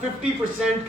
50%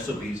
SOPs,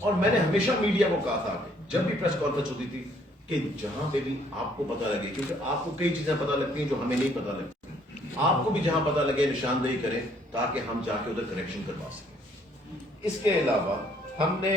اور میں نے ہمیشہ میڈیا کو کہا تھا کہ جب بھی پریس کانفرنس ہوتی تھی کہ جہاں پہ بھی آپ کو پتہ لگے, کیونکہ آپ کو کئی چیزیں پتہ لگتی ہیں جو ہمیں نہیں پتہ لگتی, آپ کو بھی جہاں پتہ لگے نشاندہی کریں تاکہ ہم جا کے ادھر کریکشن کروا سکیں. اس کے علاوہ ہم نے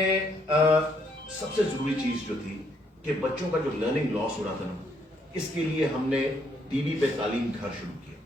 سب سے ضروری چیز جو تھی کہ بچوں کا جو لرننگ لاس ہو رہا تھا نا, اس کے لیے ہم نے ٹی وی پہ تعلیم گھر شروع کیا.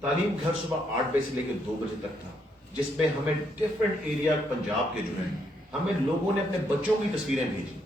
تعلیم گھر صبح 8 بجے سے لے کے 2 بجے تک تھا, جس میں ہمیں ڈفرینٹ ایریا پنجاب کے جو ہیں ہمیں لوگوں نے اپنے بچوں کی تصویریں بھیجی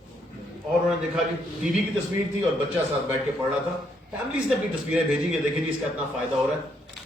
اور انہوں نے دیکھا کہ ٹی وی کی تصویر تھی اور بچہ ساتھ بیٹھ کے پڑھ رہا تھا. فیملیز نے اپنی تصویریں بھیجی کہ دیکھیں جی اس کا اتنا فائدہ ہو رہا ہے.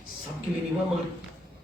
سب کے لیے نہیں ہوا, مگر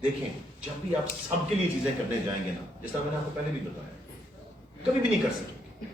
دیکھیں جب بھی آپ سب کے لیے چیزیں کرنے جائیں گے نا, جس طرح میں نے آپ کو پہلے بھی بتایا, کبھی بھی نہیں کر سکتے.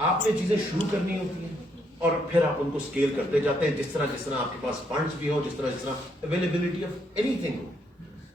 آپ نے چیزیں شروع کرنی ہوتی ہیں اور پھر آپ ان کو اسکیل کرتے جاتے ہیں, جس طرح آپ کے پاس فنڈز بھی ہو, جس طرح اویلیبلٹی آف اینی تھنگ ہو,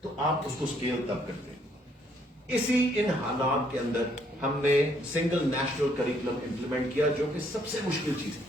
تو آپ اس کو اسکیل تب کرتے ہیں. اسی ان حالات کے اندر ہم نے سنگل نیشنل کریکولم امپلیمنٹ کیا, جو کہ سب سے مشکل چیز ہے.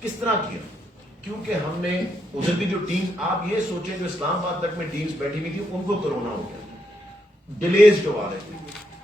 کس طرح کیا؟ کیونکہ ہم نے ادھر بھی جو ٹیم, آپ یہ سوچیں جو اسلام آباد تک میں ٹیمز بیٹھی ہوئی تھی ان کو کرونا ہو گیا, ڈیلیز جو آ رہے تھے.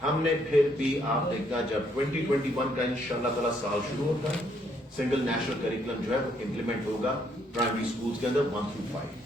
ہم نے پھر بھی آپ دیکھنا جب 2021 کا انشاءاللہ تعالی سال شروع ہوتا ہے, سنگل نیشنل کریکولم جو ہے وہ امپلیمنٹ ہوگا پرائمری سکولز کے اندر 1 through 5.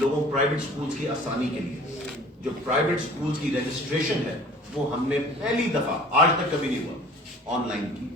لوگوں پرائیویٹ سکولز کی آسانی کے لیے جو پرائیویٹ سکولز کی رجسٹریشن ہے وہ ہم نے پہلی دفعہ, آج تک کبھی نہیں ہوا, آن لائن کی,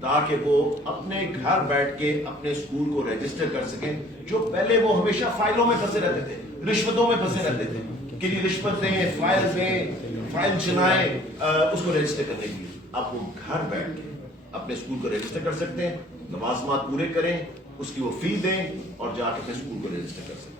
تاکہ وہ اپنے گھر بیٹھ کے اپنے سکول کو رجسٹر کر سکیں. جو پہلے وہ ہمیشہ فائلوں میں پھنسے رہتے تھے, رشوتوں میں پھنسے رہتے تھے کہ یہ رشوت دیں, فائل دیں, فائل چلائیں اس کو رجسٹر کرنے کے لیے. اب وہ گھر بیٹھ کے اپنے سکول کو رجسٹر کر سکتے ہیں, لوازمات پورے کریں, اس کی وہ فی دیں اور جا کے اپنے سکول کو رجسٹر کر سکتے ہیں.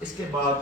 اس کے بعد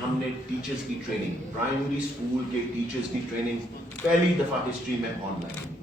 ہم نے ٹیچرز کی ٹریننگ, پرائمری سکول کے ٹیچرز کی ٹریننگ پہلی دفعہ ہسٹری میں آن لائن,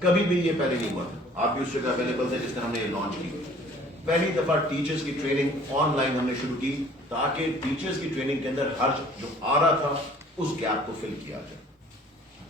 کبھی بھی یہ پہلے نہیں ہوا تھا. آپ بھی اس جگہ اویلیبل تھے جس نے ہم نے یہ لانچ کی. پہلی دفعہ ٹیچرز کی ٹریننگ آن لائن ہم نے شروع کی تاکہ ٹیچرز کی ٹریننگ کے اندر ہر جو آ رہا تھا اس گیپ کو فل کیا جائے.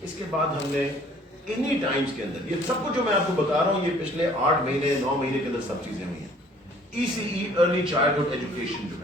اس کے بعد ہم نے انہی ٹائمز کے اندر, یہ سب کچھ جو میں آپ کو بتا رہا ہوں یہ پچھلے 8 مہینے 9 مہینے کے اندر سب چیزیں ہوئی ہیں. ECE ارلی چائلڈہڈ ایجوکیشن جو ہے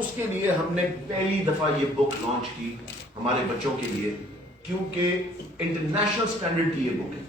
اس کے لیے ہم نے پہلی دفعہ یہ بک لانچ کی ہمارے بچوں کے لیے, کیونکہ انٹرنیشنل سٹینڈرڈ کی یہ بک ہے,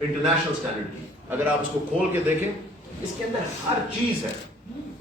انٹرنیشنل سٹینڈرڈ کی. اگر آپ اس کو کھول کے دیکھیں اس کے اندر ہر چیز ہے,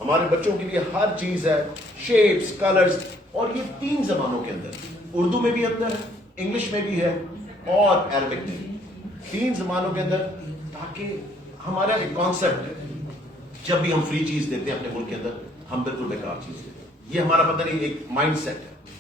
ہمارے بچوں کے لیے ہر چیز ہے, شیپس, کلرز, اور یہ 3 زبانوں کے اندر, اردو میں بھی اندر ہے, انگلش میں بھی ہے اور عربک میں بھی, 3 زبانوں کے اندر, تاکہ ہمارا ایک کانسیپٹ ہے جب بھی ہم فری چیز دیتے ہیں اپنے ملک کے اندر ہم بالکل بیکار چیز دیتے ہیں. یہ ہمارا پتہ نہیں ایک مائنڈ سیٹ ہے.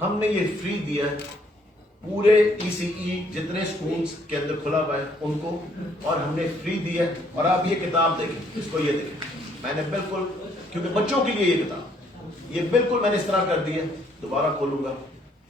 ہم نے یہ فری دیا ہے پورے ECE جتنے سکولز کے اندر کھلا ہوا ہے ان کو, اور ہم نے فری دیا ہے. اور آپ یہ کتاب دیکھیں, اس کو یہ دیکھیں, میں نے بالکل, کیونکہ بچوں کے لیے یہ کتاب, یہ بالکل میں نے اس طرح کر دی ہے, دوبارہ کھولوں گا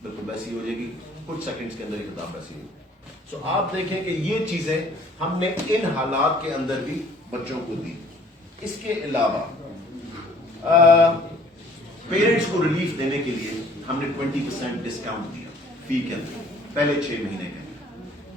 بالکل ویسی ہو جائے گی, کچھ سیکنڈز کے اندر یہ کتاب ویسی ہوگی. سو آپ دیکھیں کہ یہ چیزیں ہم نے ان حالات کے اندر بھی بچوں کو دی. اس کے علاوہ پیرنٹس کو ریلیف دینے کے لیے ہم نے 20% ڈسکاؤنٹ دیا فی کے اندر پہلے 6 مہینے کے.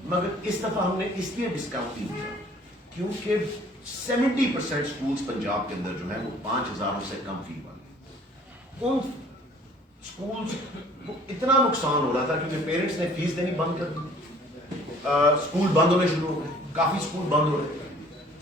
مگر اس دفعہ ہم نے اس لیے ڈسکاؤنٹ نہیں دیا کیونکہ 70% سکولز پنجاب کے اندر جو ہے وہ 5,000 سے کم فی والے. ان سکولز کو اتنا نقصان ہو رہا تھا کیونکہ پیرنٹس نے فیس دینی بند کر دی, سکول بند ہونے شروع ہو گئے, کافی سکول بند ہو رہے.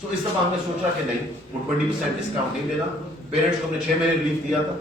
سو اس دفعہ ہم نے سوچا کہ نہیں, وہ 20% ڈسکاؤنٹ نہیں دینا. پیرنٹس کو ہم نے 6 مہینے ریلیف دیا تھا,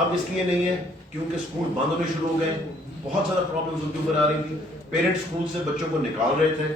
اب اس لیے نہیں ہے کیونکہ سکول بند ہونے شروع ہو گئے, بہت زیادہ پرابلمز ان کے اوپر آ رہی تھی, پیرنٹس سکول سے بچوں کو نکال رہے تھے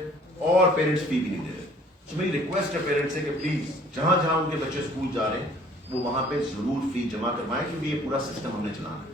اور پیرنٹس فی بھی نہیں دے رہے. سو میری ریکویسٹ ہے پیرنٹس سے کہ پلیز جہاں جہاں ان کے بچے سکول جا رہے ہیں وہ وہاں پہ ضرور فی جمع کروائیں, کیونکہ یہ پورا سسٹم ہم نے چلانا ہے.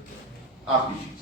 آخری چیز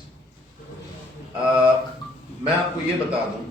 میں آپ کو یہ بتا دوں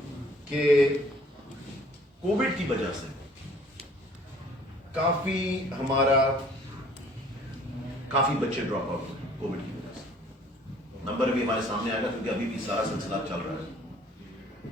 کہ کووڈ کی وجہ سے کافی بچے ڈراپ آؤٹ ہوئے کووڈ کی وجہ سے. نمبر بھی ہمارے سامنے آئے گا کیونکہ ابھی بھی سارا سلسلہ چل رہا ہے.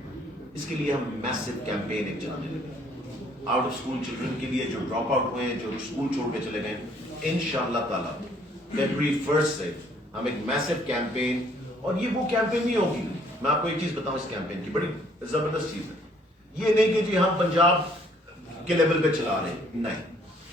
اس کے لیے ہم میسو کیمپین ایک چلانے لگے آؤٹ آف اسکول چلڈرن کے لیے جو ڈراپ آؤٹ ہوئے ہیں, جو اسکول چھوڑ کے چلے گئے. انشاءاللہ تعالی فیبروری 1 سے ہم ایک میسو کیمپین, اور یہ وہ کیمپین نہیں ہوگی, میں آپ کو ایک چیز بتاؤں اس کیمپین کی بڑی زبردست چیز ہے. یہ نہیں کہ جی ہم پنجاب کے لیول پہ چلا رہے ہیں, نہیں.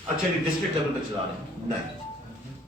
اچھا جی ڈسٹرکٹ لیول پہ چلا رہے ہیں, نہیں.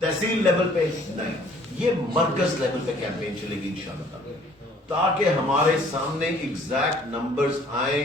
تحصیل لیول پہ نہیں. یہ مرکز لیول پہ کیمپین چلے گی انشاءاللہ تعالی. تاکہ ہمارے سامنے ایگزیکٹ نمبرز آئیں,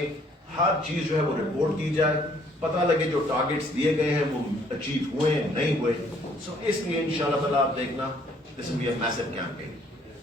ہر چیز جو ہے وہ رپورٹ کی جائے, پتہ لگے جو ٹارگیٹس دیے گئے ہیں وہ اچیو ہوئے ہیں نہیں ہوئے. سو اس لیے انشاءاللہ تعالیٰ آپ دیکھنا دس will be a Meesho campaign.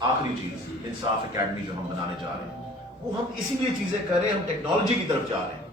آخری چیز انصاف اکیڈمی جو ہم بنانے جا رہے ہیں وہ ہم اسی لیے چیزیں کر رہے ہیں, ہم ٹیکنالوجی کی طرف جا رہے ہیں.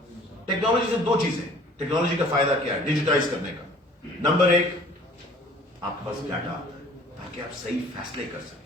ٹیکنالوجی سے دو چیزیں, ٹیکنالوجی کا فائدہ کیا ہے, ڈیجیٹائز کرنے کا. نمبر ایک, آپ کے پاس ڈیٹا تاکہ آپ صحیح فیصلے کر سکیں.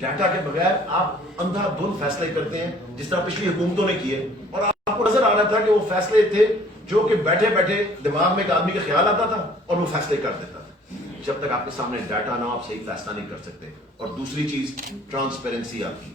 ڈیٹا کے بغیر آپ اندھا دھند فیصلے کرتے ہیں جس طرح پچھلی حکومتوں نے کیے, اور آپ کو نظر آ رہا تھا کہ وہ فیصلے تھے جو کہ بیٹھے بیٹھے دماغ میں ایک آدمی کا خیال آتا تھا اور وہ فیصلے کر دیتا تھا. جب تک آپ کے سامنے ڈیٹا نہ, آپ صحیح فیصلہ نہیں کر سکتے. اور دوسری چیز ٹرانسپیرنسی آتی,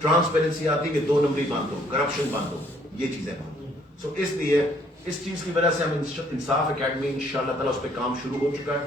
ٹرانسپیرنسی آتی کہ 2 نمبری بند ہو, کرپشن بند ہو, یہ چیزیں بند ہو. سو اس لیے اس چیز کی وجہ سے ہم انصاف اکیڈمی انشاءاللہ تعالیٰ اس پہ کام شروع ہو چکا ہے.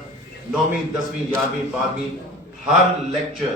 9ویں 10ویں 11ویں 12ویں ہر لیکچر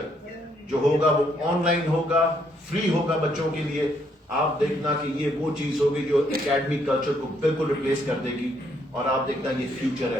جو ہوگا وہ آن لائن ہوگا, فری ہوگا بچوں کے لیے. آپ دیکھنا کہ یہ وہ چیز ہوگی جو اکیڈمی کلچر کو بالکل ریپلیس کر دے گی, اور آپ دیکھنا یہ فیوچر ہے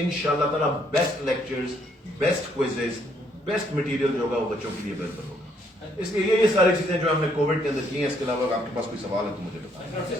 انشاءاللہ تعالیٰ. Best lectures, best quizzes, best material جو ہوگا وہ بچوں کے لیے اویلیبل ہوگا. اس لیے یہ ساری چیزیں جو ہم نے کووڈ کے اندر کی ہیں, اس کے علاوہ اگر آپ کے پاس کوئی سوال ہے تو مجھے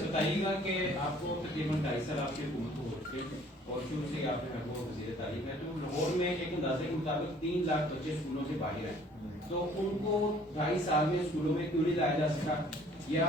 بتائیے گا کہ آپ کو تقریباً 2.5 سال آپ کے حکومت کو ہو چکے اور شروع سے آپ جو ہے وہ وزیر تعلیم ہے, تو لاہور میں ایک اندازے کے مطابق 3 لاکھ بچے اسکولوں سے باہر ہیں, تو ان کو 2.5 سال میں اسکولوں میں کیوں نہیں لایا جا سکا, یا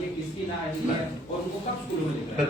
یہ کس کی نااہلی ہے, اور ان کو کب اسکولوں میں لے کر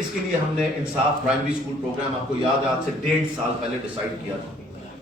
اس کے لیے ہم نے انصاف پرائمری اسکول پروگرام, آپ کو یاد ہے آج سے 1.5 سال پہلے ڈیسائیڈ کیا تھا.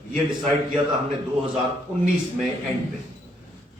یہ ڈیسائیڈ کیا تھا ہم نے 2019 میں اینڈ پہ.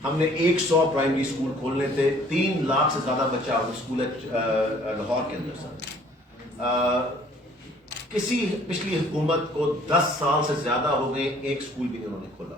ہم نے 100 پرائمری اسکول کھولنے تھے. 3 لاکھ سے زیادہ بچہ اسکول لاہور کے اندر سر. کسی پچھلی حکومت کو 10 سال سے زیادہ ہو گئے, ایک اسکول بھی انہوں نے کھولا,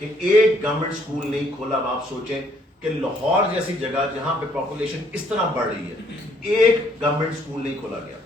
کہ ایک گورنمنٹ اسکول نہیں کھولا. آپ سوچیں کہ لاہور جیسی جگہ جہاں پہ پاپولیشن اس طرح بڑھ رہی ہے, ایک گورنمنٹ اسکول نہیں کھولا گیا.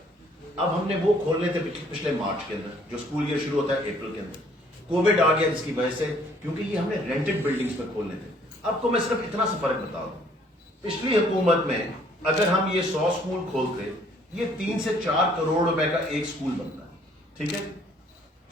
اب ہم نے وہ کھولنے تھے پچھلے مارچ کے اندر, جو اسکول ایئر شروع ہوتا ہے اپریل کے اندر. کووڈ آ گیا جس کی وجہ سے, کیونکہ یہ ہم نے رینٹڈ بلڈنگز میں کھولنے تھے. اب کو میں صرف اتنا سا فرق بتا دوں, پچھلی حکومت میں اگر ہم یہ 100 اسکول کھولتے, یہ 3 سے 4 کروڑ روپے کا ایک اسکول بنتا ہے. ٹھیک ہے,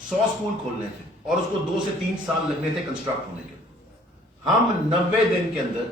100 اسکول کھولنے تھے اور اس کو 2 سے 3 سال لگنے تھے کنسٹرکٹ ہونے کے. ہم 90 دن کے اندر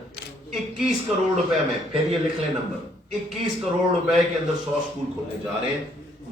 21 کروڑ روپے میں, پھر یہ لکھ لیں نمبر, 21 کروڑ روپے کے اندر 100 اسکول کھولنے جا رہے ہیں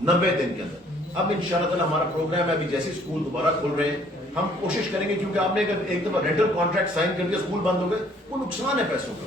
90 دن کے اندر. اب انشاءاللہ تعالیٰ ہمارا پروگرام ہے, ابھی جیسے اسکول دوبارہ کھول رہے ہیں ہم کوشش کریں گے, کیونکہ آپ نے اگر ایک دفعہ رینٹل کانٹریکٹ سائن کر دیا, اسکول بند ہو گئے, وہ نقصان ہے پیسوں کا,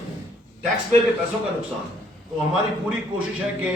ٹیکس پیئر کے پیسوں کا نقصان. تو ہماری پوری کوشش ہے کہ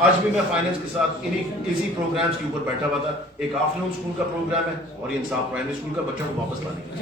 آج بھی میں فائنینس کے ساتھ اسی پروگرامز کے اوپر بیٹھا ہوا تھا. ایک آفٹرنون اسکول کا پروگرام ہے اور یہ انصاف پرائمری اسکول کا بچوں کو واپس لانے کا.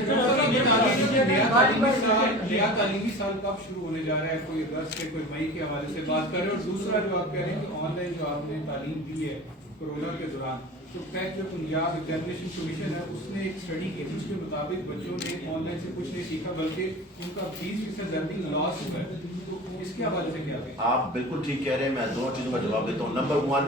نیا تعلیمی سال کب شروع ہونے جا رہا ہے, کوئی اگست سے کوئی مئی کے حوالے سے بات کر رہے ہیں, اور دوسرا جو آپ کہہ رہے ہیں کہ آن لائن جو آپ نے تعلیم دی ہے کورونا کے دوران, تو فیکٹ جو پنجاب ایگزامینیشن کمیشن ہے اس نے ایک اسٹڈی کی جس کے مطابق بچوں نے آن لائن سے کچھ نہیں سیکھا بلکہ ان کا 20% لرننگ لاس ہوا ہے. تو اس کے حوالے سے کیا ہے؟ آپ بالکل ٹھیک کہہ رہے ہیں, میں 2 چیزوں کا جواب دیتا ہوں. نمبر 1,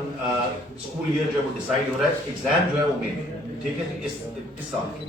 اسکول ایئر جو ہے وہ ڈیسائیڈ ہو رہا ہے, ایگزام جو ہے وہ مئی میں, ٹھیک ہے, اس سال کے,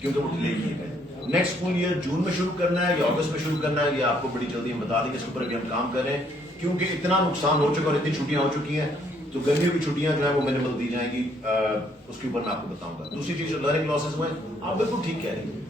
کیونکہ وہ ڈیلے کیے گئے. نیکسٹ اسکول ایئر جون میں شروع کرنا ہے یا اگست میں شروع کرنا ہے, یہ آپ کو بڑی جلدی ہم بتا دیں گے. اس کے اوپر بھی ہم کام کر رہے ہیں, کیونکہ اتنا نقصان ہو چکا اور اتنی چھٹیاں ہو چکی ہیں, تو گرمیوں کی چھٹیاں جو ہیں وہ منیمل دی جائیں گی. اس کے اوپر میں آپ کو بتاؤں گا. دوسری چیز جو لرننگ لاسز ہوئے, آپ بالکل ٹھیک کہہ رہے ہیں.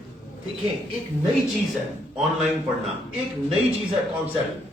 دیکھیں, ایک نئی چیز ہے آن لائن پڑھنا, ایک نئی چیز ہے کانسیپٹ.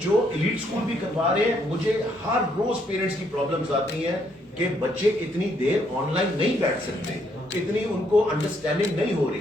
جو ایلیٹ اسکول بھی کروا رہے ہیں, مجھے ہر روز پیرنٹس کی پرابلمز آتی ہیں کہ بچے اتنی دیر آن لائن نہیں بیٹھ سکتے, اتنی ان کو انڈرسٹینڈنگ نہیں ہو رہی.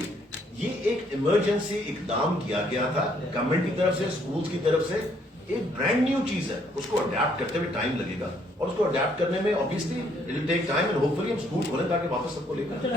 یہ ایک ایمرجنسی اقدام کیا گیا تھا گورنمنٹ کی طرف سے, اسکولز کی طرف سے. ایک برانڈ نیو چیز ہے, اس کو اڈیپٹ کرتے ہوئے ٹائم لگے گا, اور اس کو اڈیپٹ کرنے میں obviously it will take time and hopefully ہم اسکول کھولیں تاکہ واپس سب کو لے کر.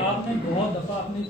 آپ نے بہت دفعہ اپنی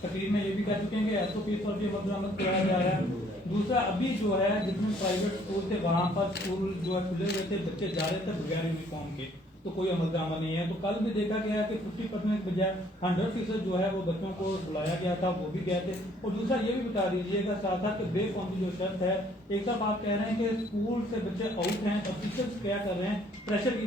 تقریر میں یہ بھی کہہ چکے ہیں کہ ایس او پی پر بھی عمل کرایا جا رہا ہے. دوسرا, ابھی جو ہے جتنے پرائیویٹ اسکول تھے وہاں پر اسکول جو ہے کھلے ہوئے تھے, بچے جا رہے تھے بغیر یونیفارم کے, تو کوئی عمل درآمد نہیں ہے. تو کل بھی دیکھا گیا کہ 50% کے بجائے 100% جو ہے وہ بچوں کو بلایا گیا تھا, وہ بھی گئے تھے. اور دوسرا یہ بھی بتا دیجیے گا ساتھ ساتھ کہ بے فارم کی جو شرط ہے, ایک طرف آپ کہہ رہے ہیں کہ اسکول سے بچے آؤٹ ہیں, ٹیچرس کیا کر رہے ہیں پریشر کی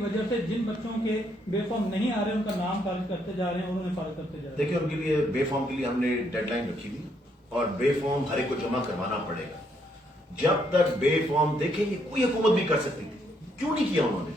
وجہ سے, جن بچوں کے بے فارم نہیں آ رہے ان کا نام خارج کرتے جا رہے ہیں اور انہیں فارغ کرتے جا رہے ہیں. دیکھیں, ان کے لیے بے فارم کے لیے ہم نے ڈیڈ لائن رکھی تھی, اور بے فارم ہر ایک کو جمع کروانا پڑے گا. جب تک بے فارم, دیکھیں یہ کوئی حکومت بھی کر سکتی تھی, کیوں نہیں کیا انہوں نے,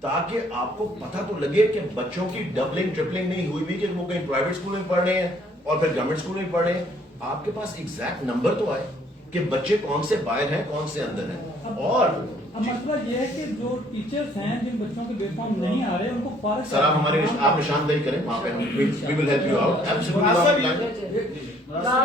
تاکہ آپ کو پتہ تو لگے کہ بچوں کی ڈبلنگ ٹرپلنگ نہیں ہوئی بھی کہ وہ کہیں پرائیویٹ اسکول میں پڑھ رہے ہیں اور پھر گورنمنٹ اسکول میں پڑھ رہے ہیں. آپ کے پاس ایگزیکٹ نمبر تو آئے کہ بچے کون سے باہر ہیں کون سے اندر ہیں. اور اب مسئلہ یہ ہے کہ جو ٹیچرز ہیں جن بچوں کے بیس فارم نہیں آ رہے ان کو فارغ سر آپ ہمارے آپ نشاندہی کریں وہاں پہ we will help you out.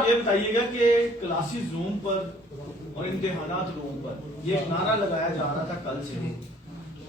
یہ بتائیے گا کہ کلاسی زوم پر اور امتحانات روم پر یہ ایک نعرہ لگایا جا رہا تھا کل سے,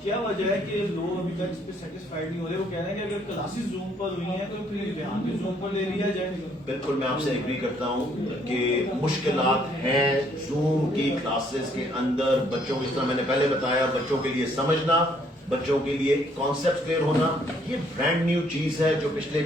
کیا وجہ ہے کہ لوگ ابھی تک اس پہ سیٹسفائیڈ نہیں ہو رہے؟ وہ کہہ رہے ہیں کہ اگر کلاسز زوم پر ہوئی ہیں تو پھر امتحان بھی زوم پر لے لیا جائے. بالکل میں آپ سے ایگری کرتا ہوں کہ مشکلات ہیں زوم کی کلاسز کے اندر بچوں کو, جس طرح میں نے پہلے بتایا, بچوں کے لیے سمجھنا, بچوں کے لیے کانسیپٹ کلیئر ہونا, یہ برانڈ نیو چیز ہے جو پچھلے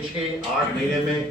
8 مہینے میں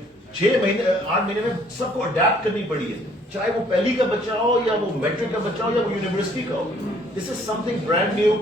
سب کو اڈیپٹ کرنی پڑی ہے, چاہے وہ پہلی کا بچہ ہو یا وہ میٹرک کا بچہ ہو یا وہ یونیورسٹی کا ہو. This is some thing brand new,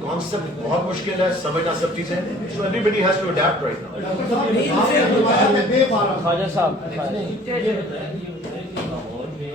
concept بہت مشکل ہے سمجھنا سب چیزیں, so every has to adapt right now. Khawaja Sahib Lahore میں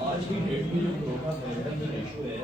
آج کی ڈیٹ میں جو کورونا وائرس کی ریشو ہے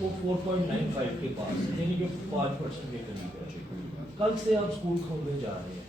وہ 4.95 کے پاس, یعنی کہ 5% کے قریب ہے. کل سے آپ اسکول کھولنے جا رہے ہیں,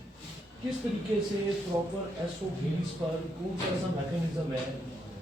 کس طریقے سے پراپر ایس او پیز پر کون سا ایسا میکینزم ہے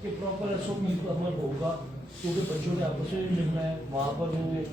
کہ پراپر ایس او پیز پر عمل ہوگا, کیونکہ بچوں نے آپس میں بھی ملنا ہے, وہاں پر وہ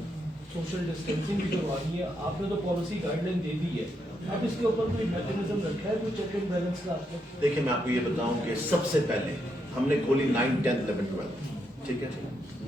سوشل ڈسٹینسنگ بھی کروانی ہے. آپ نے تو پالیسی گائیڈ لائن دے دی ہے, اب اس کے اوپر کوئی میکینزم رکھا ہے, کوئی چیک اینڈ بیلنس کا؟ دیکھیں میں آپ کو یہ بتاؤں کہ سب سے پہلے ہم نے کھولی 9, 10, 11, 12, ٹھیک ہے,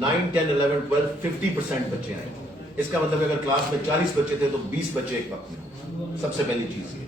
9, 10, 11, 12 50% بچے آئے. اس کا مطلب اگر کلاس میں 40 بچے تھے تو 20 بچے ایک وقت میں. سب سے پہلی چیز یہ.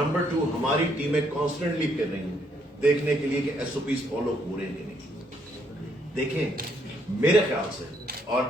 نمبر 2, ہماری ٹیمیں کانسٹنٹلی پھر رہی ہیں دیکھنے کے لیے کہ ایس او پیز فالو ہو رہے ہیں کہ نہیں. دیکھیں میرے خیال سے, اور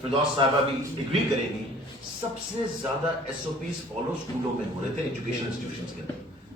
فردوس صاحبہ بھی اگری کریں گی, سب سے زیادہ ایس او پیز فالو اسکولوں میں ہو رہے تھے, ایجوکیشن انسٹیٹیوشنز کے اندر,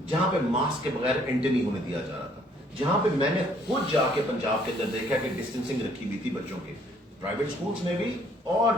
جہاں پہ ماسک کے بغیر انٹر نہیں ہونے دیا جا رہا تھا, جہاں پہ میں نے خود جا کے پنجاب کے اندر دیکھا کہ ڈسٹینسنگ رکھی ہوئی تھی بچوں کے, پرائیویٹ اسکولس میں بھی اور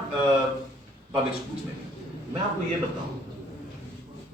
پبلک اسکولس میں بھی. میں آپ کو یہ بتاؤں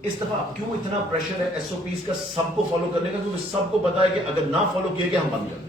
اس دفعہ کیوں اتنا پریشر ہے ایس او پیز کا سب کو فالو کرنے کا, کیونکہ سب کو پتا ہے کہ اگر نہ فالو کیے گئے ہم بند کر دیں گے,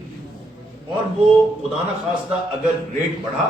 اور وہ خدا نہ خواستہ اگر ریٹ بڑھا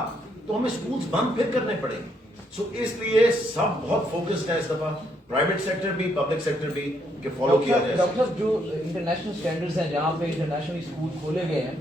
تو ہمیں اسکولس بند پھر کرنے پڑیں گے. سو اس لیے سب بہت فوکسڈ ہے اس دفعہ, پرائیویٹ سیکٹر بھی پبلک سیکٹر بھی, کہ فالو کیا جائے. ڈاکٹر صاحب جو انٹرنیشنل اسٹینڈرڈز ہیں جہاں پہ انٹرنیشنل اسکول کھولے گئے ہیں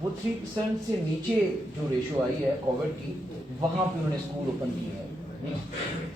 وہ 3% سے نیچے جو ریشو آئی ہے کووڈ کی, وہاں پہ انہوں نے اسکول اوپن کیے ہیں.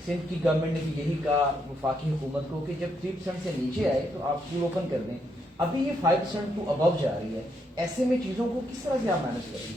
سندھ کی گورنمنٹ نے بھی یہی کہا وفاقی حکومت کو کہ جب 3% سے نیچے آئے تو آپ اسکول اوپن کر دیں. ابھی یہ 5% ٹو ابو جا رہی ہے, ایسے میں چیزوں کو کس طرح سے آپ مینج کریں گے؟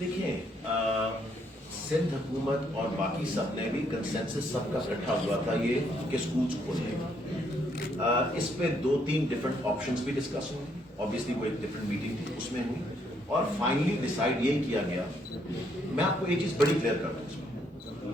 دیکھیں سندھ حکومت اور باقی سب نے بھی کنسنسس سب کا اکٹھا ہوا تھا یہ کہ اسکولس کھولنے. اس پہ 2-3 ڈفرنٹ آپشنس بھی ڈسکس ہوئے, آبویسلی وہ ایک ڈفرنٹ میٹنگ تھی اس میں ہوئی, اور فائنلی ڈیسائیڈ یہی کیا گیا. میں آپ کو ایک چیز بڑی کلیئر کر دوں,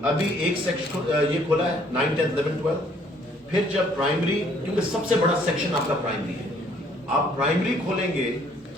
ابھی ایک سیکشن یہ کھولا ہے 9, 10, 11, 12, پھر جب پرائمری, کیونکہ سب سے بڑا سیکشن آپ کا پرائمری ہے, آپ پرائمری کھولیں گے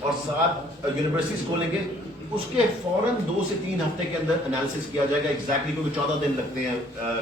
اور ساتھ یونیورسٹیز کھولیں گے, اس کے فوراً 2 سے 3 ہفتے کے اندر انالیسس کیا جائے گا ایگزیکٹلی, کیونکہ 14 دن لگتے ہیں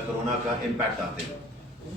کورونا کا امپیکٹ آتے ہیں.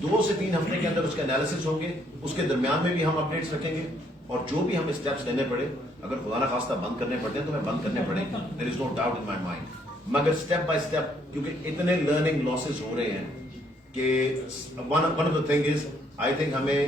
2 سے 3 ہفتے کے اندر اس کے انالیسس ہوں گے, اس کے درمیان میں بھی ہم اپڈیٹس رکھیں گے, اور جو بھی ہمیں اسٹیپس لینے پڑے, اگر خدا نہ خواستہ بند کرنے پڑتے ہیں تو ہمیں بند کرنے پڑیں, there is no doubt in my mind. مگر اسٹیپ بائی اسٹیپ, کیونکہ اتنے لرننگ لاسز ہو رہے ہیں کہ one of the thing is I think ہمیں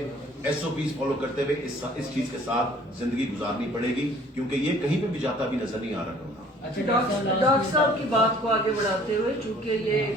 ایس او پیز فالو کرتے ہوئے اس چیز کے ساتھ زندگی گزارنی پڑے گی, کیونکہ یہ کہیں پہ بھی جاتا بھی نظر نہیں آ رہا. ڈاکٹر صاحب کی بات کو آگے بڑھاتے ہوئے, چونکہ یہ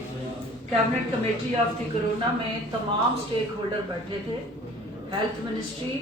cabinet committee of the corona میں تمام اسٹیک ہولڈر بیٹھے تھے, health ministry,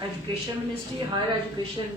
education ministry, higher education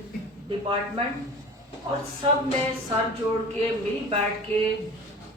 department, اور سب نے سر جوڑ کے مل بیٹھ کے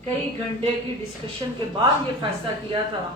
کئی گھنٹے کی ڈسکشن کے بعد یہ فیصلہ کیا تھا,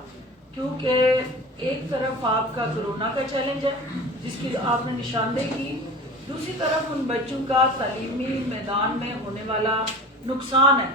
کیونکہ ایک طرف آپ کا کرونا کا چیلنج ہے جس کی آپ نے نشاندہی کی, دوسری طرف ان بچوں کا تعلیمی میدان میں ہونے والا نقصان ہے,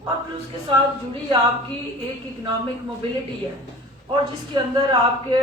اور پھر اس کے ساتھ جڑی آپ کی ایک اکنامک موبلٹی ہے, اور جس کے اندر آپ کے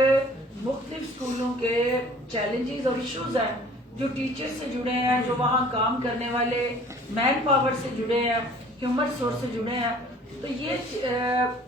مختلف اسکولوں کے چیلنجز اور ایشوز ہیں, جو ٹیچر سے جڑے ہیں, جو وہاں کام کرنے والے مین پاور سے جڑے ہیں, ہیومن ریسورس سے جڑے ہیں. تو یہ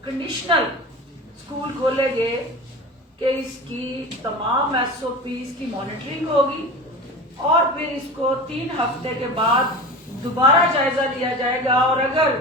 کنڈیشنل اسکول کھولے گئے کہ اس کی تمام ایس او پیز کی مانیٹرنگ ہوگی, اور پھر اس کو 3 ہفتے کے بعد دوبارہ جائزہ لیا جائے گا, اور اگر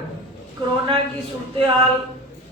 کرونا کی صورتحال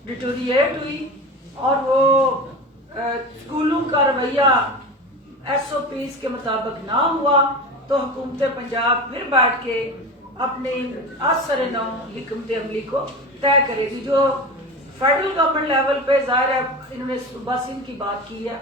ڈیٹوریٹ ہوئی اور وہ اسکولوں کا رویہ SOPs کے مطابق نہ ہوا تو حکومت پنجاب پھر بیٹھ کے اپنی اثر نو حکمت عملی کو طے کرے گی. جو فیڈرل گورنمنٹ لیول پہ ظاہر ہے انہوں نے صوبہ سندھ کی بات کی ہے,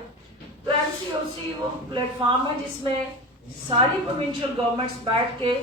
تو MCOC وہ پلیٹ فارم ہے جس میں ساری پروونشل گورنمنٹس بیٹھ کے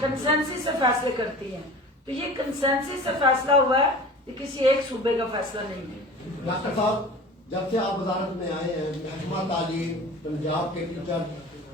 کنسنسس سے فیصلے کرتی ہیں. تو یہ کنسنسس سے فیصلہ ہوا ہے, یہ کسی ایک صوبے کا فیصلہ نہیں ہے. ڈاکٹر صاحب, جب سے آپ وزارت میں آئے ہیں, محکمہ تعلیم پنجاب کے ٹیچر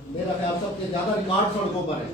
میرا خیال سب سے زیادہ ریکارڈ سڑکوں پر ہیں,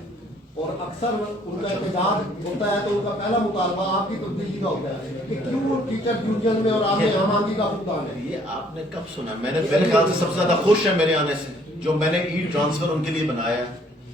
اور اکثر ان کا احتجاج ہوتا ہے تو ان کا پہلا مطالبہ آپ کی تبدیلی کا ہوتا ہے کہ کیوں ٹیچر یونین میں اور آپ میں ہم آہنگی کا فقدان ہے. یہ آپ نے کب سنا؟ میں نے میرے خیال سے سب سے زیادہ خوش ہے میرے آنے سے, جو میں نے ای ٹرانسفر ان کے لیے بنایا,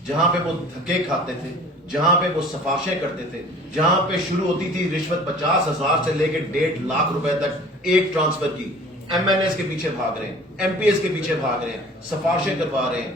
جہاں پہ وہ دھکے کھاتے تھے, جہاں پہ وہ سفارشیں کرتے تھے, جہاں پہ شروع ہوتی تھی رشوت 50,000 سے لے کے 1.5 لاکھ روپے تک ایک ٹرانسفر کی. MNAs کے پیچھے بھاگ رہے ہیں, MPs کے پیچھے بھاگ رہے ہیں, سفارشیں کروا رہے ہیں.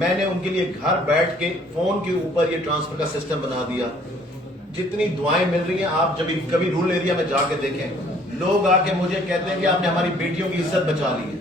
میں نے ان کے لیے گھر بیٹھ کے فون کے اوپر یہ ٹرانسفر کا سسٹم بنا دیا. جتنی دعائیں مل رہی ہیں, آپ جب کبھی رورل ایریا میں جا کے دیکھیں, لوگ آ کے مجھے کہتے ہیں کہ آپ نے ہماری بیٹیوں کی عزت بچا لی ہے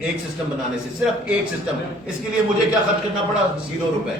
ایک سسٹم بنانے سے. صرف ایک سسٹم. اس کے لیے مجھے کیا خرچ کرنا پڑا؟ 0 روپے.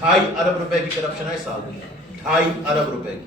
2.5 ارب روپے کی کرپشن ہے اس سال میں. 2.5 ارب روپے کی.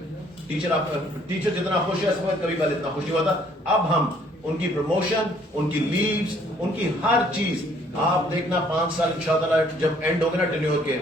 ٹیچر جتنا خوش ہے اس وقت کبھی پہلے اتنا خوش نہیں ہوا تھا. اب ہم ان کی پروموشن, ان کی لیوز, ان کی ہر چیز, آپ دیکھنا 5 سال انشاءاللہ جب اینڈ ہوگے نا ٹینیور کے,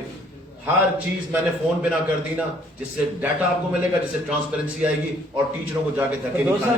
ہر چیز میں نے فون پہ نہ کر دی نا, جس سے ڈیٹا آپ کو ملے گا, جس سے ٹرانسپیرنسی آئے گی, اور ٹیچروں کو جا کے دھکے نہیں کھانے.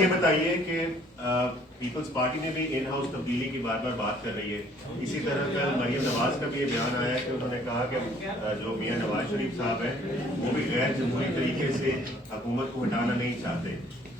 یہ بتائیے کہ پیپلز پارٹی نے بھی ان ہاؤس تبدیلی کی بار بار بات کر رہی ہے. اسی طرح کل مریم نواز کا بھی یہ بیان آیا ہے کہ انہوں نے کہا کہ جو میاں نواز شریف صاحب ہیں وہ بھی غیر جمہوری طریقے سے حکومت کو ہٹانا نہیں چاہتے.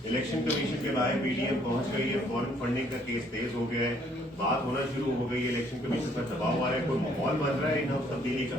الیکشن کمیشن کے باہر PDM پہنچ گئی ہے, فورن فنڈنگ کا کیس تیز ہو گیا ہے, بات ہونا شروع ہو گئی ہے, الیکشن کمیشن پر دباؤ آ رہا ہے, کوئی ماحول بن رہا ہے ان ہاؤس تبدیلی کا.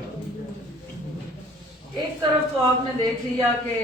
ایک طرف تو آپ نے دیکھ لیا کہ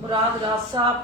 مراد راز صاحب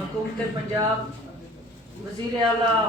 حکومت پنجاب وزیر اعلیٰ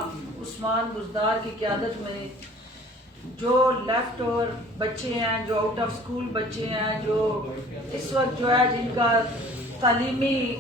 عثمان بزدار کی قیادت میں جو لیفٹ اوور بچے ہیں, جو آؤٹ آف اسکول بچے ہیں, جو اس وقت جو ہے جن کا تعلیمی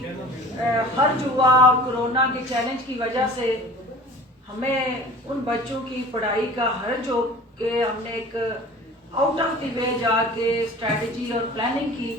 خرچ ہوا اور کرونا کے چیلنج کی وجہ سے ہمیں ان بچوں کی پڑھائی کا حرج ہو کہ ہم نے ایک آؤٹ آف دی وے جا کے اسٹریٹجی اور پلاننگ کی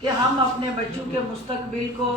کہ ہم اپنے بچوں کے مستقبل کو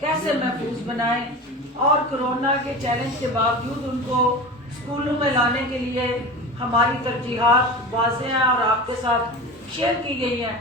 کیسے محفوظ بنائیں, اور کرونا کے چیلنج کے باوجود ان کو اسکولوں میں لانے کے لیے ہماری ترجیحات واضح ہیں اور آپ کے ساتھ شیئر کی گئی ہیں.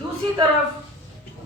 دوسری طرف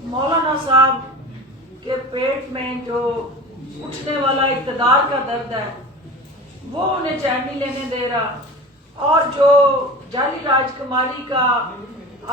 مولانا صاحب کے پیٹ میں جو اٹھنے والا اقتدار کا درد ہے وہ انہیں چین نہیں لینے دے رہا, اور جو جعلی راج کماری کا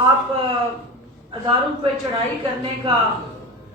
آپ اداروں پہ چڑھائی کرنے کا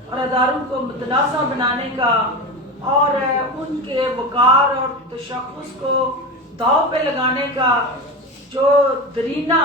اور اداروں کو متنازع بنانے کا اور ان کے وقار اور تشخص کو داؤ پہ لگانے کا جو درینہ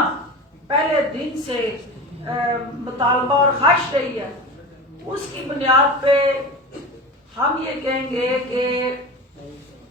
پہلے دن سے مطالبہ اور خواہش رہی ہے, اس کی بنیاد پہ ہم یہ کہیں گے کہ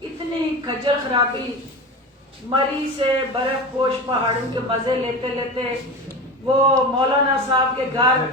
اتنی کھجر خرابی مری سے برف پوش پہاڑوں کے مزے لیتے لیتے وہ مولانا صاحب کے گھر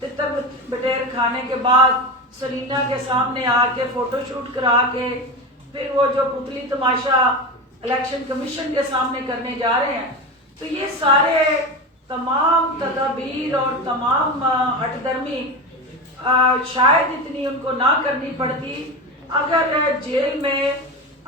تتر بٹیر کھانے کے بعد سلینا کے سامنے آ کے فوٹو شوٹ کرا کے پھر وہ جو پتلی تماشا الیکشن کمیشن کے سامنے کرنے جا رہے ہیں, تو یہ سارے تمام تدابیر اور تمام ہٹ درمی شاید اتنی ان کو نہ کرنی پڑتی اگر جیل میں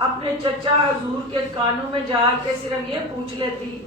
اپنے چچا حضور کے کانوں میں جا کے صرف یہ پوچھ لیتی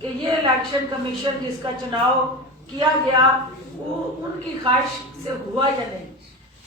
کہ یہ الیکشن کمیشن جس کا چناؤ کیا گیا وہ ان کی خواہش سے ہوا یا نہیں,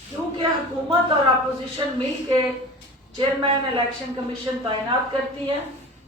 کیونکہ حکومت اور اپوزیشن مل کے چیئرمین الیکشن کمیشن تعینات کرتی ہے,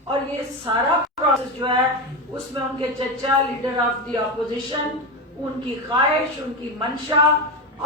اور یہ سارا پروسیس جو ہے اس میں ان کے چچا لیڈر آف دی اپوزیشن, ان کی خواہش, ان کی منشا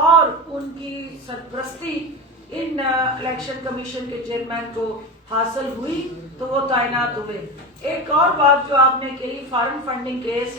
اور ان کی سرپرستی ان الیکشن کمیشن کے چیئرمین کو حاصل ہوئی تو وہ تعینات ہوئے. ایک اور بات جو آپ نے کہی فارن فنڈنگ کیس,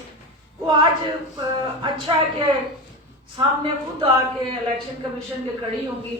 وہ آج اچھا ہے کہ سامنے خود آ کے الیکشن کمیشن کے کھڑی ہوں گی,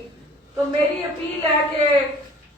تو میری اپیل ہے کہ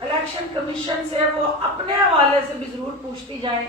الیکشن کمیشن سے وہ اپنے حوالے سے بھی ضرور پوچھتی جائیں.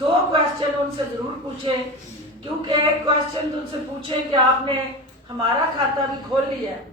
2 کویسچن ان سے ضرور پوچھیں, کیونکہ ایک کویسچن تو ان سے پوچھیں کہ آپ نے ہمارا کھاتا بھی کھول لیا ہے,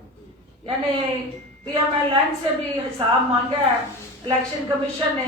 یعنی PMLN سے بھی حساب مانگا ہے الیکشن کمیشن نے,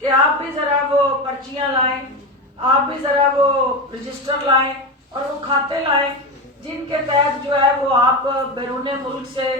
کہ آپ بھی ذرا وہ پرچیاں لائیں, آپ بھی ذرا وہ رجسٹر لائیں اور وہ کھاتے لائیں جن کے تحت جو ہے وہ آپ بیرون ملک سے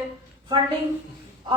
فنڈنگ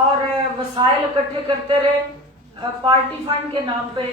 اور وسائل اکٹھے کرتے رہے پارٹی فنڈ کے نام پہ.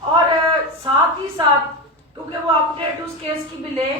اور ساتھ ہی ساتھ کیونکہ وہ اپڈیٹ اس کیس کی بھی لے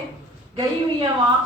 گئی ہوئی ہے وہاں,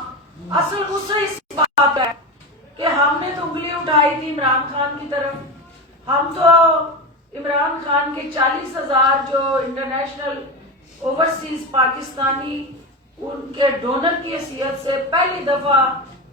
اصل غصہ اس بات ہے کہ ہم نے تو انگلی اٹھائی تھی عمران خان کی طرف. ہم تو عمران خان کے 40,000 جو انٹرنیشنل اوورسیز پاکستانی ان کے ڈونر کی حیثیت سے پہلی دفعہ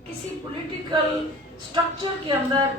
کسی پولیٹیکل سٹرکچر کے اندر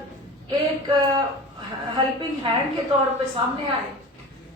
ایک ہیلپنگ ہینڈ کے طور پہ سامنے آئے.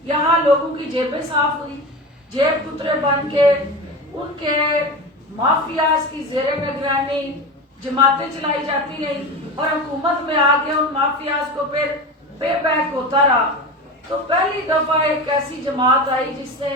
یہاں لوگوں کی جیبیں صاف ہوئی, جیب کترے بن کے ان کے مافیاز کی زیر نگرانی جماعتیں چلائی جاتی رہی اور حکومت میں آ کے ان مافیاز کو پھر پے بیک ہوتا رہا. تو پہلی دفعہ ایک ایسی جماعت آئی جس نے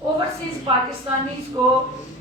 اوورسیز پاکستانیز کو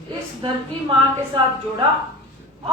اس دھرتی ماں کے ساتھ جوڑا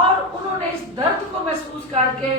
اور انہوں نے اس درد کو محسوس کر کے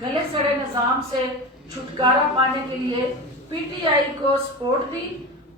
گلے سڑے نظام سے چھٹکارا پانے کے لیے پی ٹی آئی کو سپورٹ دی.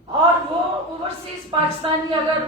اور وہ اوورسیز پاکستانی اگر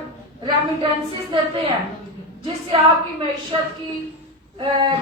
ریمیٹنسز دیتے ہیں جس سے آپ کی معیشت کی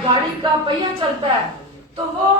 گاڑی کا پہیہ چلتا ہے تو وہ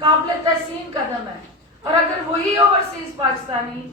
قابل تحسین قدم ہے. اور اگر وہی اوورسیز پاکستانی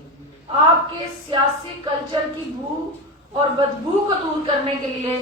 آپ کے سیاسی کلچر کی بو اور بدبو کو دور کرنے کے لیے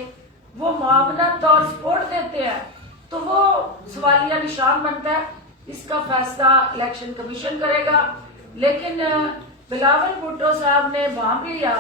وہ معاونت اور سپورٹ دیتے ہیں تو وہ سوالیہ نشان بنتا ہے. اس کا فیصلہ الیکشن کمیشن کرے گا. لیکن بلاول بھٹو صاحب نے بھانپ لیا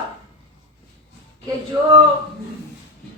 کہ جو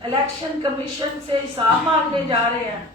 الیکشن کمیشن سے حساب مانگنے جا رہے ہیں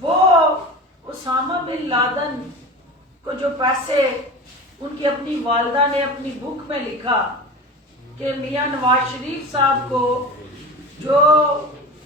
وہ اسامہ بن لادن کو جو پیسے ان کی اپنی والدہ نے اپنی بک میں لکھا کہ میاں نواز شریف صاحب کو جو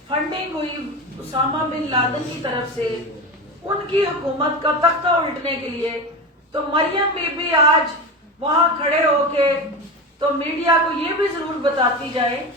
فنڈنگ ہوئی اسامہ بن لادن کی طرف سے ان کی حکومت کا تختہ الٹنے کے لیے, تو مریم بی بی آج وہاں کھڑے ہو کے تو میڈیا کو یہ بھی ضرور بتاتی جائے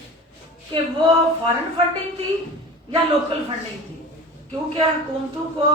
کہ وہ فارن فنڈنگ تھی یا لوکل فنڈنگ تھی, کیونکہ حکومتوں کو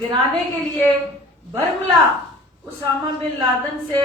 گرانے کے لیے برملا اسامہ بن لادن سے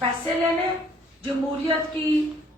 پیسے لینے, جمہوریت کی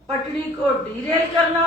پٹڑی کو ڈیریل کرنا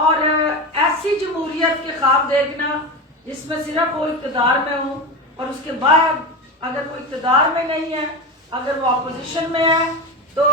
اور ایسی جمہوریت کے خواب دیکھنا جس میں صرف وہ اقتدار میں ہوں اور اس کے بعد اگر وہ اقتدار میں نہیں ہے, اگر وہ اپوزیشن میں ہے تو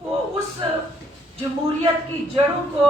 وہ اس جمہوریت کی جڑوں کو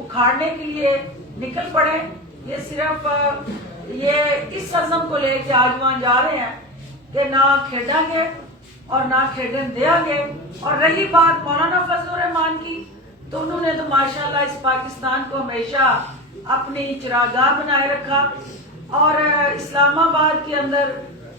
اکھاڑنے کے لیے نکل پڑے. یہ صرف یہ اس عزم کو لے کے آج وہاں جا رہے ہیں کہ نہ کھیڈیں گے اور نہ کھیڈن دیا گے. اور رہی بات مولانا فضل الرحمان کی تو انہوں نے تو ماشاءاللہ اس پاکستان کو ہمیشہ اپنی چراگاہ بنائے رکھا اور اسلام آباد کے اندر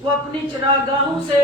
وہ اپنی چراگاہوں سے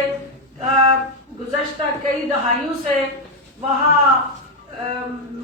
گزشتہ کئی دہائیوں سے وہاں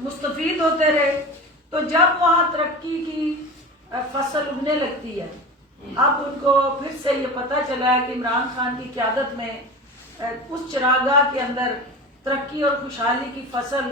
مستفید ہوتے رہے. تو جب وہاں ترقی کی فصل اگنے لگتی ہے, اب ان کو پھر سے یہ پتہ چلا ہے کہ عمران خان کی قیادت میں اس چراگاہ کے اندر ترقی اور خوشحالی کی فصل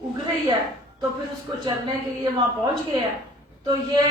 اگ رہی ہے, تو پھر اس کو چرنے کے لیے وہاں پہنچ گئے ہیں. تو یہ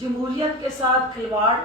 جمہوریت کے ساتھ کھلواڑ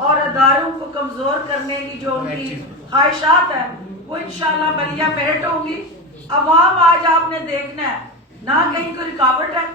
اور اداروں کو کمزور کرنے کی جو ان کی خواہشات ہیں وہ انشاءاللہ بلیا پیٹ ہوں گی. عوام آج آپ نے دیکھنا ہے, نہ کہیں کوئی رکاوٹ ہے,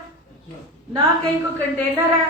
نہ کہیں کوئی کنٹینر ہے,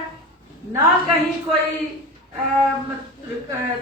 نہ کہیں کوئی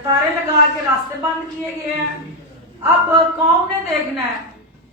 تارے لگا کے راستے بند کیے گئے ہیں. اب قوم نے دیکھنا ہے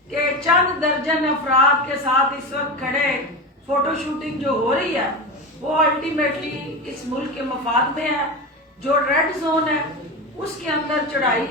کہ چند درجن افراد کے ساتھ اس وقت کھڑے فوٹو شوٹنگ جو ہو رہی ہے وہ الٹیمیٹلی اس ملک کے مفاد میں ہے. جو ریڈ زون ہے اس کے اندر چڑھائی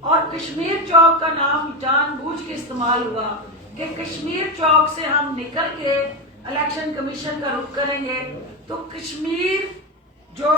اور کشمیر چوک کا نام جان بوجھ کے استعمال ہوا کہ کشمیر چوک سے ہم نکل کے الیکشن کمیشن کا رخ کریں گے. تو کشمیر جو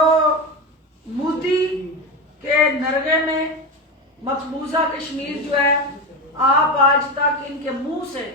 مودی کے نرغے میں مقبوضہ کشمیر جو ہے, آپ آج تک ان کے منہ سے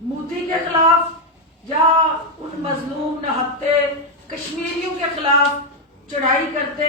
مودی کے خلاف یا ان مظلوم نہتے کشمیریوں کے خلاف چڑھائی کرتے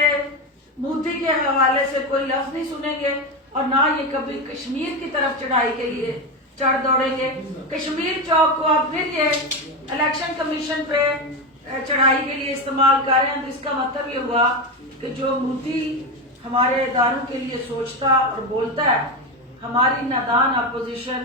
مودی کے حوالے سے کوئی لفظ نہیں سنیں گے, اور نہ یہ کبھی کشمیر کی طرف چڑھائی کے لیے چڑھ دوڑیں گے. کشمیر چوک کو آپ پھر یہ الیکشن کمیشن پہ چڑھائی کے لیے استعمال کر رہے ہیں, تو اس کا مطلب یہ ہوا کہ جو مودی ہمارے اداروں کے لیے سوچتا اور بولتا ہے ہماری نادان اپوزیشن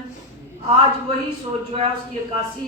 آج وہی سوچ جو ہے اس کی عکاسی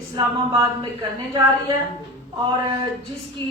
اسلام آباد میں کرنے جا رہی ہے، اور جس کی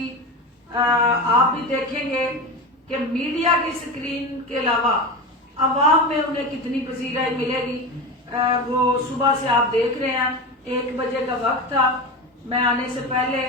آپ بھی دیکھیں گے کہ میڈیا کی سکرین کے علاوہ عوام میں انہیں کتنی پذیرائی ملے گی۔ وہ صبح سے آپ دیکھ رہے ہیں 1 بجے کا وقت تھا، میں آنے سے پہلے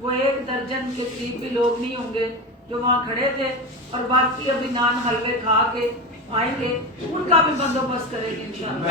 وہ 1 درجن کے قریب بھی لوگ نہیں ہوں گے جو وہاں کھڑے تھے، اور باقی ابھی نان حلوے کھا کے آئیں گے، ان کا بھی بندوبست کریں گے انشاءاللہ۔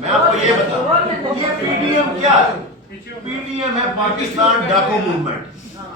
میں آپ کو یہ بتاؤں یہ پی ڈی ایم کیا ہے؟ پی ڈی ایم ہے پاکستان ڈاکو موومنٹ،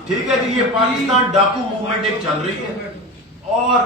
ٹھیک ہے جی، یہ پاکستان ڈاکو موومنٹ ایک چل رہی ہے، اور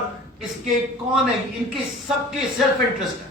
اس کے کون ہے؟ ان کے سب کے سیلف انٹرسٹ ہے،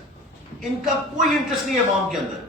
ان کا کوئی انٹرسٹ نہیں ہے عوام کے اندر۔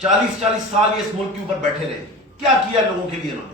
40 سال یہ اس ملک کے اوپر بیٹھے رہے، کیا کیا لوگوں کے لیے انہوں نے؟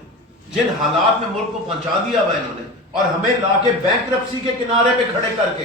جن حالات میں ملک کو پہنچا دیا ہوا انہوں نے، اور ہمیں لا کے بینکرپسی کے کنارے پہ کھڑے کر کے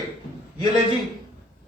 یہ لے جی،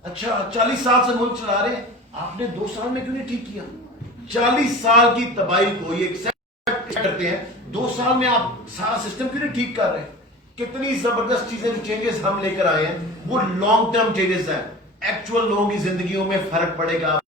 اچھا 40 سال سے ملک چلا رہے ہیں، آپ نے 2 سال میں کیوں نہیں ٹھیک کیا؟ 40 سال کی تباہی کو یہ کرتے ہیں، 2 سال میں آپ سارا سسٹم کیوں نہیں ٹھیک کر رہے ہیں؟ کتنی زبردست چیزیں چینجز ہم لے کر آئے ہیں، وہ لانگ ٹرم چینجز ہیں، ایکچوئل لوگوں کی زندگیوں میں فرق پڑے گا۔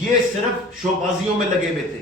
یہ صرف شو بازیوں میں لگے ہوئے تھے۔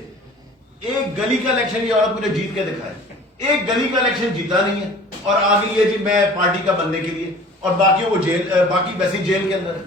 ایک گلی کا الیکشن یہ عورت مجھے جیت کے دکھائے، ایک گلی کا الیکشن جیتا نہیں ہے، اور آگے یہ جی میں پارٹی کا بننے کے لیے، اور باقیوں کو جیل، باقی ویسی جیل کے اندر ہے۔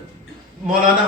مولانا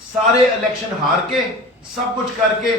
سارے الیکشن ہار کے سب کچھ کر کے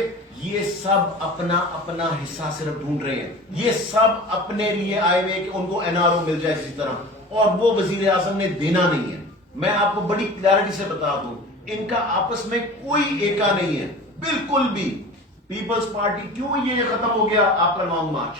یہ سب اپنا اپنا حصہ صرف ڈھونڈ رہے ہیں، یہ سب اپنے لیے آئے ہوئے کہ ان کو این آر او مل جائے کسی طرح، اور وہ وزیر اعظم نے دینا نہیں ہے۔ میں آپ کو بڑی کلیئرٹی سے بتا دوں، ان کا آپس میں کوئی ایکا نہیں ہے بالکل بھی۔ پیپلز پارٹی کیوں یہ ختم ہو گیا آپ کا لانگ مارچ؟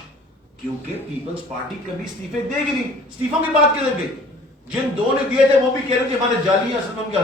کیونکہ پیپلز پارٹی کبھی استعفے دے گی نہیں۔ استعفوں کی بات کدھر گئی؟ جن 2 نے دیے تھے وہ بھی کہہ رہے تھے ہمارے جعلی ہیں، اصل میں ان کے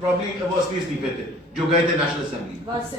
پرابلی وہ اصلی استعفے تھے جو گئے تھے نیشنل اسمبلی۔ ڈاکٹر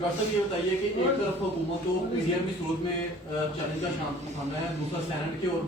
صاحب یہ بتائیے کہ ایک طرف حکومت کو پی ڈی ایم کی صورت میں چیلنج کا سامنا ہے، دوسرا سینٹ کے اور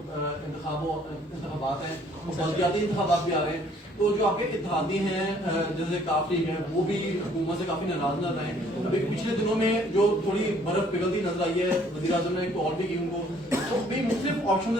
انتخابات ہیں، بلدیاتی انتخابات بھی آ رہے ہیں، تو جو آپ کے اتحادی ہیں جیسے کاف لیگ ہے وہ بھی حکومت سے کافی ناراض نظر آئے ہیں۔ ابھی پچھلے دنوں میں جو تھوڑی برف پگھلتی نظر آئی ہے، وزیر اعظم نے کال بھی کی ان کو، تو بھی مختلف آپشن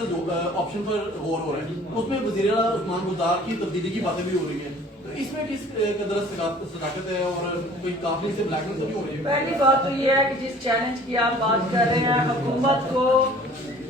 پر غور ہو رہے ہیں، اس میں وزیر اعلیٰ عثمان بزدار کی تبدیلی کی باتیں بھی ہو رہی ہیں، تو اس میں کس قدر صداقت ہے اور کوئی کافی سے بلیک میل تو نہیں ہو رہی ہے؟ پہلی بات تو یہ ہے کہ جس چیلنج کی آپ بات کر رہے ہیں، حکومت کو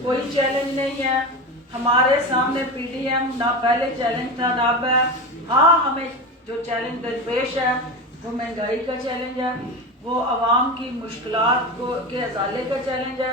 کوئی چیلنج نہیں ہے۔ ہمارے سامنے پی ڈی ایم نہ پہلے چیلنج تھا نہ اب ہے۔ ہاں ہمیں جو چیلنج درپیش ہے وہ مہنگائی کا چیلنج ہے، وہ عوام کی مشکلات کے ازالے کا چیلنج ہے،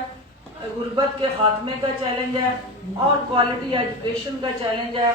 غربت کے خاتمے کا چیلنج ہے، اور کوالٹی ایجوکیشن کا چیلنج ہے،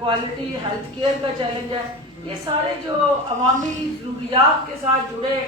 کوالٹی ہیلتھ کیئر کا چیلنج ہے۔ یہ سارے جو عوامی ضروریات کے ساتھ جڑے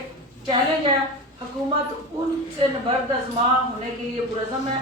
چیلنج ہیں، حکومت ان سے نبرد آزما ہونے کے لیے پرعزم ہے۔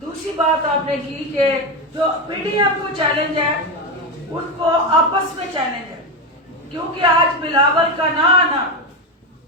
دوسری بات آپ نے کی کہ جو پی ڈی ایم کو چیلنج ہے ان کو آپس میں چیلنج ہے، کیونکہ آج بلاول کا نہ آنا،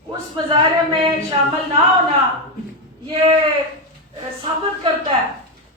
اس مظاہرے میں شامل نہ ہونا، یہ ثابت کرتا ہے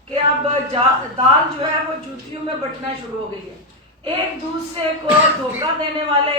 کہ اب دال جو ہے وہ جوتیوں میں بٹنا شروع ہو گئی ہے۔ ایک دوسرے کو دھوکہ دینے والے،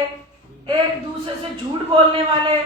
ایک دوسرے سے جھوٹ بولنے والے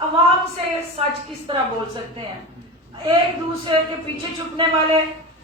عوام سے سچ کس طرح بول سکتے ہیں؟ ایک دوسرے کے پیچھے چھپنے والے،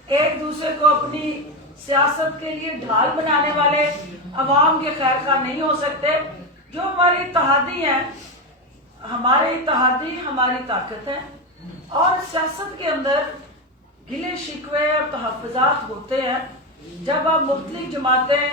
ایک دوسرے کو اپنی سیاست کے لیے ڈھال بنانے والے عوام کے خیر خواہ نہیں ہو سکتے۔ جو ہمارے اتحادی ہیں، ہمارے اتحادی ہماری طاقت ہے، اور سیاست کے اندر گلے شکوے اور تحفظات ہوتے ہیں۔ جب آپ مختلف جماعتیں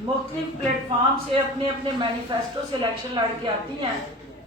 مختلف پلیٹ فارم سے اپنے اپنے مینیفیسٹو سے الیکشن لڑ کے آتی ہیں،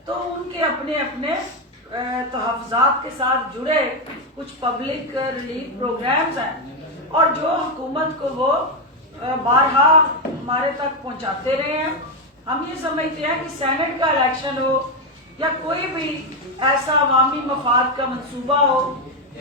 تو ان کے اپنے اپنے تحفظات کے ساتھ جڑے کچھ پبلک ریلیف پروگرامز ہیں، اور جو حکومت کو وہ بارہا ہمارے تک پہنچاتے رہے ہیں۔ ہم یہ سمجھتے ہیں کہ سینٹ کا الیکشن ہو یا کوئی بھی ایسا عوامی مفاد کا منصوبہ ہو،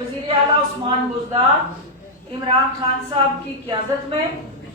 وزیر اعلیٰ عثمان بزدار عمران خان صاحب کی قیادت میں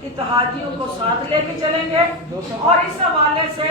اتحادیوں کو ساتھ لے کے چلیں گے، اور اس حوالے سے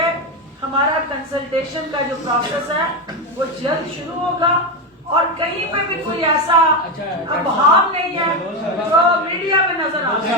ہمارا کنسلٹیشن کا جو پروسیس ہے وہ جلد شروع ہوگا، اور کہیں پہ بھی کوئی ایسا ابہام نہیں ہے جو میڈیا میں نظر آتا ہے۔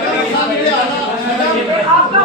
آپ کا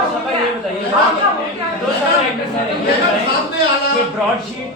براڈ شیٹ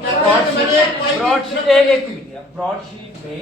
میں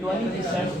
20%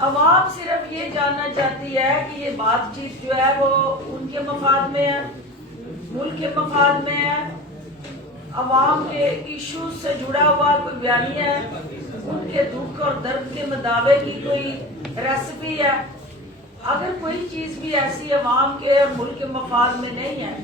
عوام صرف یہ جاننا چاہتی ہے کہ یہ بات چیت جو ہے وہ ان کے مفاد میں ہے، ملک کے مفاد میں ہے، عوام کے ایشوز سے جڑا ہوا کوئی بیانیہ ہے، ان کے دکھ اور درد کے مداوے کی کوئی ریسیپی ہے۔ اگر کوئی چیز بھی ایسی عوام کے اور ملک کے مفاد میں نہیں ہے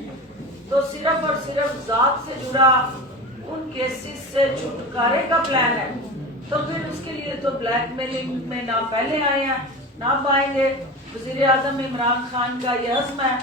تو صرف اور صرف ذات سے جڑا ان کیسز سے چھٹکارے کا پلان ہے، تو پھر اس کے لیے تو بلیک میلنگ میں نہ پہلے آئے ہیں نہ اب آئیں گے۔ وزیر اعظم عمران خان کا یہ عزم ہے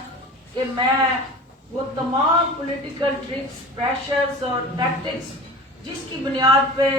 کہ میں وہ تمام پولیٹیکل ٹرکس، پریشرز اور ٹیکٹکس جس کی بنیاد پہ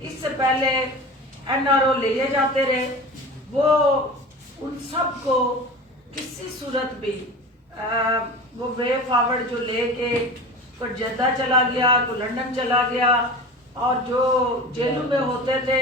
اس سے پہلے NRO لیے جاتے رہے، وہ ان سب کو کسی صورت بھی وہ وے فارورڈ جو لے کے کوئی جدہ چلا گیا، کوئی لندن چلا گیا، اور جو جیلوں میں ہوتے تھے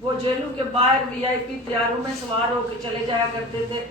وہ جیلوں کے باہر VIP طیاروں میں سوار ہو کے چلے جایا کرتے تھے،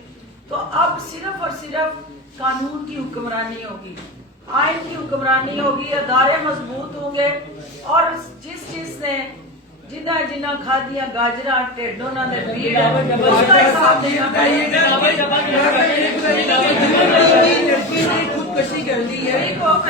تو اب صرف اور صرف قانون کی حکمرانی ہوگی، آئین کی حکمرانی ہوگی، ادارے مضبوط ہوں گے، اور جس نے جنہ کھادیاں گاجراں ٹھڈوں نہ دے پیڑ اس کا حساب خودکشی کر لی ہے، بعد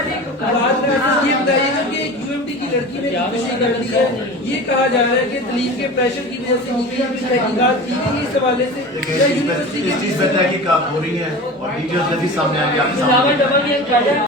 میں یہ بتائیے گا کہ UMT کی لڑکی نے خودکشی کر لی ہے، یہ کہا جا رہا ہے کہ تعلیم کے پریشر کی وجہ سے نکلی بھی تحقیقات کی گئی اس حوالے سے، اس چیز پہ تحقیقات ہو رہی ہیں اور ڈیٹیلز بھی سامنے آ گئی آپ کے سامنے۔